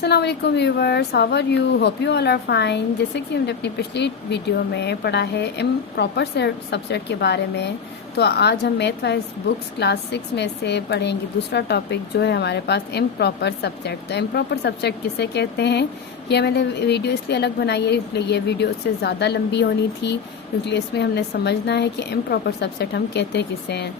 अस्सलाम वालेकुम viewers, how are you? Hope you all are fine. जैसे कि हमने अपनी पिछली वीडियो में पढ़ा है इम प्रॉपर सबसेट के बारे में, तो आज हम मैथ वाइज बुक्स क्लास 6 में से पढ़ेंगे दूसरा टॉपिक जो है हमारे पास इम प्रॉपर सबसेट। तो इम प्रॉपर सबसेट किसे कहते हैं, ये मैंने वीडियो इसलिए अलग बनाई है इसलिए ये वीडियो उससे ज़्यादा लंबी होनी थी, क्योंकि इसमें हमने समझना है कि इम प्रॉपर सबसेट हम कहते किसे हैं।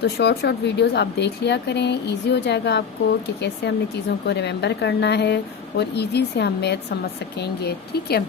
तो शॉर्ट वीडियोस आप देख लिया करें, इजी हो जाएगा आपको कि कैसे हमने चीज़ों को रिमेंबर करना है और इजी से हम मैथ समझ सकेंगे। ठीक है,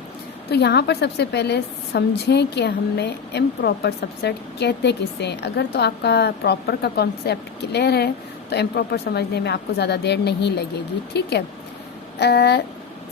तो यहाँ पर सबसे पहले समझें कि हमने इम प्रॉपर सबसेट कहते किसे हैं। अगर तो आपका प्रॉपर का कॉन्सेप्ट क्लियर है तो इम प्रॉपर समझने में आपको ज़्यादा देर नहीं लगेगी। ठीक है,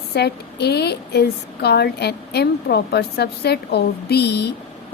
set A is called an improper subset of B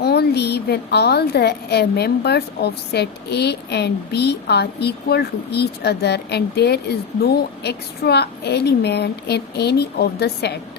only when all the members of set A and B are equal to each other and there is no extra element in any of the set।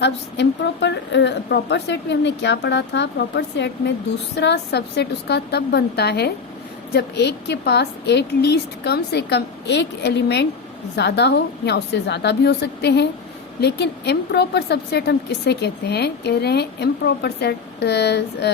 अब proper set में हमने क्या पढ़ा था? Proper set में दूसरा subset उसका तब बनता है जब एक के पास एटलीस्ट कम से कम एक एलिमेंट ज़्यादा हो या उससे ज़्यादा भी हो सकते हैं। लेकिन इम्प्रॉपर सबसेट हम किससे कहते हैं? कह रहे हैं इम्प्रॉपर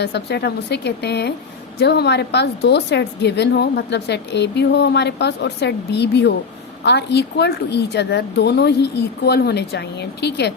सबसेट हम उसे कहते हैं जब हमारे पास दो सेट्स गिवन हो, मतलब सेट ए भी हो हमारे पास और सेट बी भी हो, are equal to each other, दोनों ही इक्वल होने चाहिए। ठीक है,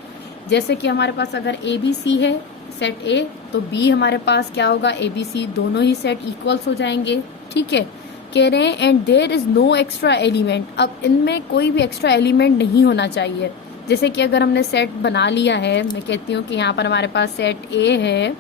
जैसे कि हमारे पास अगर ए बी सी है सेट ए, तो बी हमारे पास क्या होगा? ए बी सी, दोनों ही सेट इक्वल्स हो जाएंगे। ठीक है, कह रहे हैं and there is no extra element. अब इनमें कोई भी एक्स्ट्रा एलिमेंट नहीं होना चाहिए। जैसे कि अगर हमने सेट बना लिया है, मैं कहती हूँ कि यहाँ पर हमारे पास सेट ए है,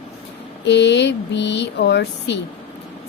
ए बी और सी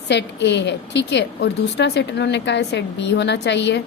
सेट ए है। ठीक है, और दूसरा सेट उन्होंने कहा है सेट बी होना चाहिए।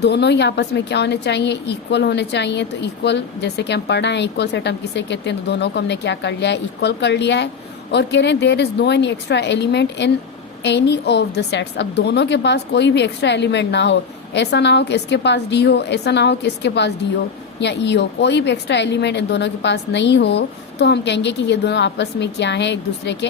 दोनों ही आपस में क्या होने चाहिए? इक्वल होने चाहिए। तो इक्वल, जैसे कि हम पढ़ा है इक्वल सेट हम किसे कहते हैं, तो दोनों को हमने क्या कर लिया है? इक्वल कर लिया है। और कह रहे हैं there is no any extra element in any of the sets. अब दोनों के पास कोई भी एक्स्ट्रा एलिमेंट ना हो, ऐसा ना हो कि इसके पास डी हो, ऐसा ना हो कि इसके पास डी हो या ई हो, कोई भी एक्स्ट्रा एलिमेंट इन दोनों के पास नहीं हो, तो हम कहेंगे कि ये दोनों आपस में क्या है? एक दूसरे के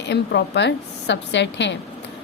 इम्प्रॉपर सबसेट हैं।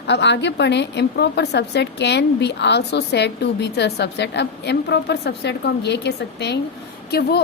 अब आगे पढ़ें, improper subset can be also said to be the subset. अब इम्प्रॉपर सबसेट को हम ये कह सकते हैं कि वो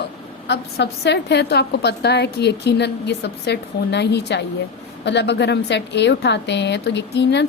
अब सबसेट है तो आपको पता है कि यकीनन ये सबसेट होना ही चाहिए। मतलब अगर हम सेट ए उठाते हैं तो यकीनन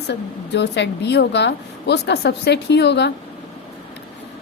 जो सेट बी होगा वो उसका सबसेट ही होगा।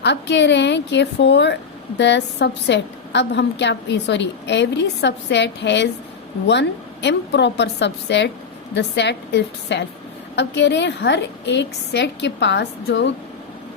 अब कह रहे हैं कि फॉर द सबसेट, अब हम क्या, sorry, every subset has one improper subset, the set itself. अब कह रहे हैं हर एक सेट के पास जो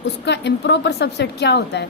उसका इम्प्रॉपर सबसेट क्या होता है,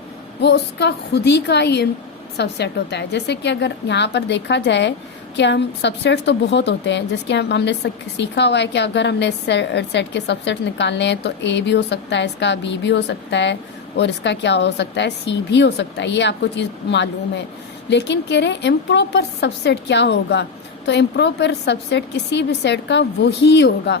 वो उसका खुद ही का ही सबसेट होता है। जैसे कि अगर यहाँ पर देखा जाए कि हम सबसेट्स तो बहुत होते हैं, जिसके हमने सीखा हुआ है कि अगर हमने सेट के सबसेट निकालने हैं तो ए भी हो सकता है, इसका बी भी हो सकता है और इसका क्या हो सकता है? सी भी हो सकता है। ये आपको चीज़ मालूम है। लेकिन कह रहे हैं इम्प्रॉपर सबसेट क्या होगा? तो इम्प्रॉपर सबसेट किसी भी सेट का वही होगा,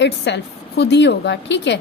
इटसेल्फ, खुद ही होगा। ठीक है,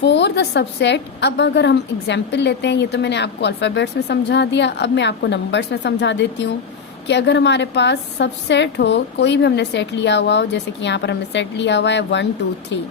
फॉर द सबसेट। अब अगर हम एग्जाम्पल लेते हैं, ये तो मैंने आपको अल्फ़ाबेट्स में समझा दिया, अब मैं आपको नंबर्स में समझा देती हूँ कि अगर हमारे पास सबसेट हो, कोई भी हमने सेट लिया हुआ हो, जैसे कि यहाँ पर हमने सेट लिया हुआ है 1 2 3।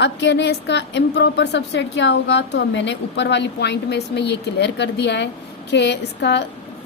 अब कहने इसका इम्प्रॉपर सबसेट क्या होगा? तो मैंने ऊपर वाली पॉइंट में इसमें ये क्लियर कर दिया है कि इसका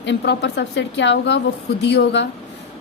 इम्प्रॉपर सबसेट क्या होगा? वो खुद ही होगा।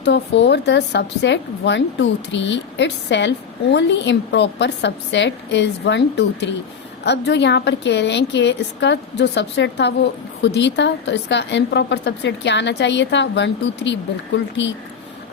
तो for the subset 1 2 3 itself only improper subset is 1 2 3। अब जो यहाँ पर कह रहे हैं कि इसका जो सबसेट था वो खुद ही था, तो इसका इम्प्रॉपर सबसेट क्या आना चाहिए था? 1 2 3। बिल्कुल ठीक।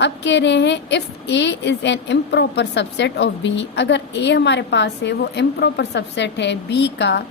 अब कह रहे हैं if A is an improper subset of B, अगर ए हमारे पास है वो इम्प्रॉपर सबसेट है बी का,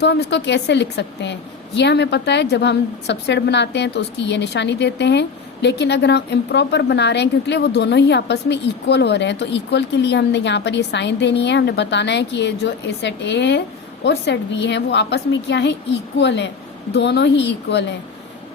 तो हम इसको कैसे लिख सकते हैं? ये हमें पता है, जब हम सबसेट बनाते हैं तो उसकी ये निशानी देते हैं। लेकिन अगर हम इम्प्रॉपर बना रहे हैं, क्योंकि वो दोनों ही आपस में इक्वल हो रहे हैं, तो इक्वल के लिए हमने यहाँ पर ये साइन देनी है। हमने बताना है कि ये जो सेट ए है और सेट बी है वो आपस में क्या है? इक्वल है, दोनों ही इक्वल हैं।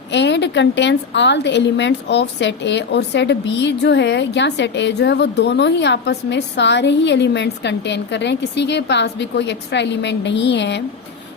And contains all the elements of set ए, और सेट बी जो है या सेट ए जो है वो दोनों ही आपस में सारे ही एलिमेंट्स कंटेन कर रहे हैं, किसी के पास भी कोई एक्स्ट्रा एलिमेंट नहीं है।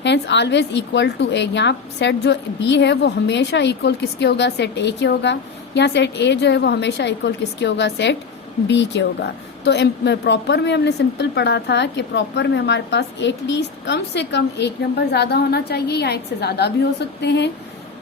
हेंस ऑलवेज इक्वल टू ए। यहाँ सेट जो बी है वो हमेशा इक्वल किसके होगा? सेट ए के होगा। यहाँ सेट ए जो है वो हमेशा इक्वल किसके होगा? सेट बी के होगा। तो प्रॉपर में हमने सिंपल पढ़ा था कि प्रॉपर में हमारे पास एटलीस्ट कम से कम एक नंबर ज़्यादा होना चाहिए या एक से ज़्यादा भी हो सकते हैं।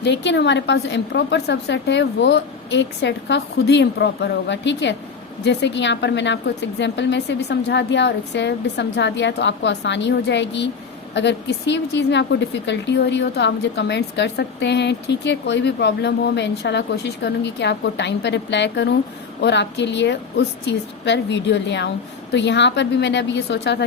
लेकिन हमारे पास जो इम्प्रॉपर सबसेट है वो एक सेट का खुद ही इम्प्रॉपर होगा, ठीक है। जैसे कि यहाँ पर मैंने आपको इस एग्जाम्पल में से भी समझा दिया और एक से भी समझा दिया, तो आपको आसानी हो जाएगी। अगर किसी भी चीज़ में आपको डिफ़िकल्टी हो रही हो तो आप मुझे कमेंट्स कर सकते हैं, ठीक है। कोई भी प्रॉब्लम हो मैं इंशाल्लाह कोशिश करूँगी कि आपको टाइम पर रिप्लाई करूँ और आपके लिए उस चीज़ पर वीडियो ले आऊँ। तो यहाँ पर भी मैंने अभी ये सोचा था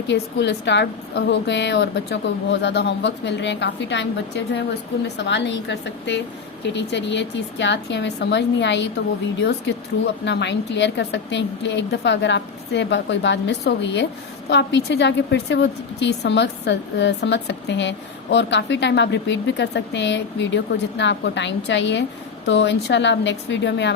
कि स्कूल स्टार्ट हो गए हैं और बच्चों को बहुत ज़्यादा होमवर्क मिल रहे हैं। काफ़ी टाइम बच्चे जो हैं वो स्कूल में सवाल नहीं कर सकते कि टीचर ये चीज़ क्या थी, हमें समझ नहीं आई, तो वो वीडियोस के थ्रू अपना माइंड क्लियर कर सकते हैं। क्योंकि एक दफ़ा अगर आपसे कोई बात मिस हो गई है तो आप पीछे जाके फिर से वो चीज़ समझ सकते हैं और काफ़ी टाइम आप रिपीट भी कर सकते हैं एक वीडियो को, जितना आपको टाइम चाहिए। तो इंशाल्लाह अब नेक्स्ट वीडियो में अब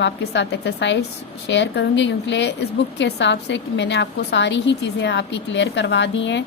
आपके साथ एक्सरसाइज शेयर करूँगी, क्योंकि इस बुक के हिसाब से कि मैंने आपको सारी ही चीज़ें आपकी क्लियर करवा दी हैं।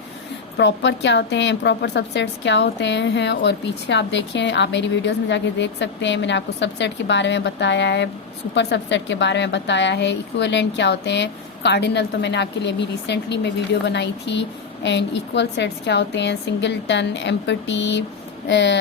प्रॉपर क्या होते हैं, इम्प्रॉपर सबसेट्स क्या होते हैं, और पीछे आप देखें, आप मेरी वीडियोस में जाके देख सकते हैं। मैंने आपको सबसेट के बारे में बताया है, सुपर सबसेट के बारे में बताया है, इक्विवेलेंट क्या होते हैं, कार्डिनल तो मैंने आपके लिए अभी रिसेंटली में वीडियो बनाई थी, एंड इक्वल सेट्स क्या होते हैं, सिंगलटन, एम्पटी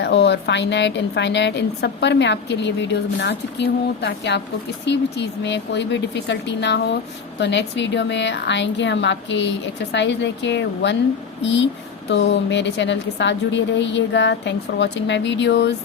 और फाइनाइट, इनफाइनाइट, इन सब पर मैं आपके लिए वीडियोस बना चुकी हूँ ताकि आपको किसी भी चीज़ में कोई भी डिफ़िकल्टी ना हो। तो नेक्स्ट वीडियो में आएंगे हम आपकी एक्सरसाइज लेके 1E। तो मेरे चैनल के साथ जुड़े रहिएगा। Thanks for watching my videos.